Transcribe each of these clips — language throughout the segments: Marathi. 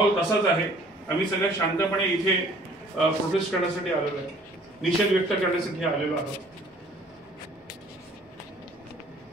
माहोल तसाच आहे। आम्ही सगळे शांतपणे इथे प्रोटेस्ट करण्यासाठी आलेलो आहे, निषेध व्यक्त करण्यासाठी आलेलो आहोत।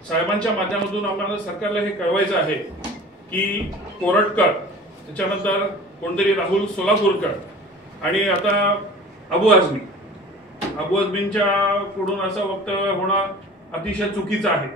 साहेबांच्या माध्यमातून आम्हाला सरकारला हे कळवायचं आहे की कोरटकर, त्याच्यानंतर कोणतरी राहुल सोलापूरकर आणि आता अबू आझमींच्या कडून असं वक्तव्य होणं अतिशय चुकीचं आहे।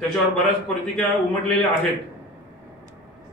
त्याच्यावर बऱ्याच प्रतिक्रिया उमटलेल्या आहेत।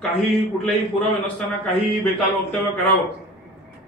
काही कुठलेही पुरावे नसताना काही बेताल वक्तव्य करावं,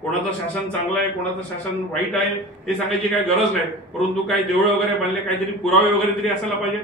कोणाचं शासन चांगलं आहे कोणाचं शासन वाईट आहे हे सांगायची काही गरज नाही, परंतु काही देवळे वगैरे बांधले, काहीतरी पुरावे वगैरे तरी असायला पाहिजे,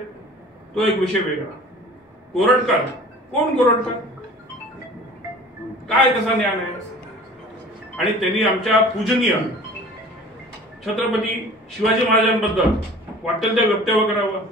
तो एक विषय वेगळा। कोरटकर कोण? कोरटकर काय त्याचा ज्ञान आहे? आणि त्यांनी आमच्या पूजनीय छत्रपती शिवाजी महाराजांबद्दल वाटेल ते वक्तव्य करावं,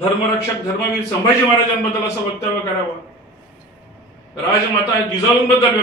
धर्मरक्षक धर्मवीर संभाजी महाराजांबद्दल असं वक्तव्य करावं, राजमाता जिजाऊंबद्दल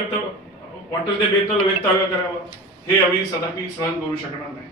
वाटेल ते बेताल वक्तव्य करावं, हे आम्ही कदापि सहन करू शकणार नाही।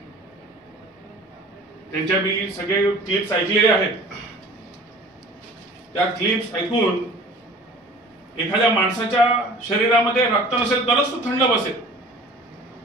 त्यांच्या मी सगळे क्लिप्स ऐकलेले आहेत। त्या क्लिप्स ऐकून एखाद्या माणसाच्या शरीरामध्ये रक्त नसेल तरच तो थंड बसेल।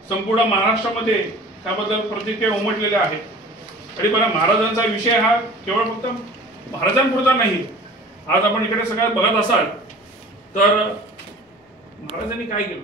संपूर्ण महाराष्ट्रामध्ये त्याबद्दल प्रतिक्रिया उमटलेल्या आहेत। आणि बरं, महाराजांचा विषय हा केवळ फक्त महाराजांपुरता नाही। आज आपण इकडे सगळ्यात बघत असाल तर महाराजांनी काय केलं?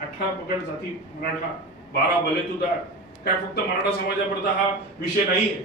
18 पगड जाती मराठा, 12 बलेतुदार, काय फक्त मराठा समाजापुरता हा विषय नाहीये।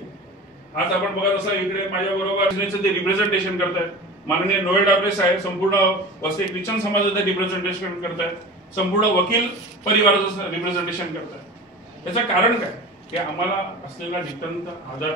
आज आपण बघत असाल इकडे माझ्या बरोबर ते रिप्रेझेंटेशन करतायत माननीय नोएल डाबरे साहेब, संपूर्ण वसई ख्रिश्चन समाजाचं रिप्रेझेंटेशन करतायत, संपूर्ण वकील परिवाराचं रिप्रेझेंटेशन करतायत। याचं कारण काय? की आम्हाला असलेला नितांत आदर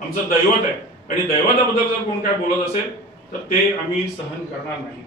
आमचं दैवत आहे, आणि दैवताबद्दल जर कोण काय बोलत असेल तर ते आम्ही सहन करणार नाही।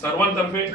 सर्वांतर्फे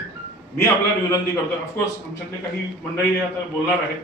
मी आपल्याला विनंती करतो, ऑफकोर्स आमच्यातले काही मंडळी आता बोलणार आहेत,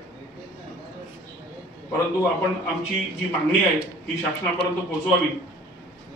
परंतु आपण आमची जी मागणी आहे ही शासनापर्यंत पोहोचवावी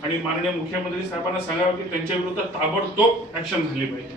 आणि माननीय मुख्यमंत्री साहेबांना सांगावं की त्यांच्या विरुद्ध ताबडतोब ऍक्शन झाली पाहिजे।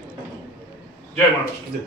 जय महाराष्ट्र।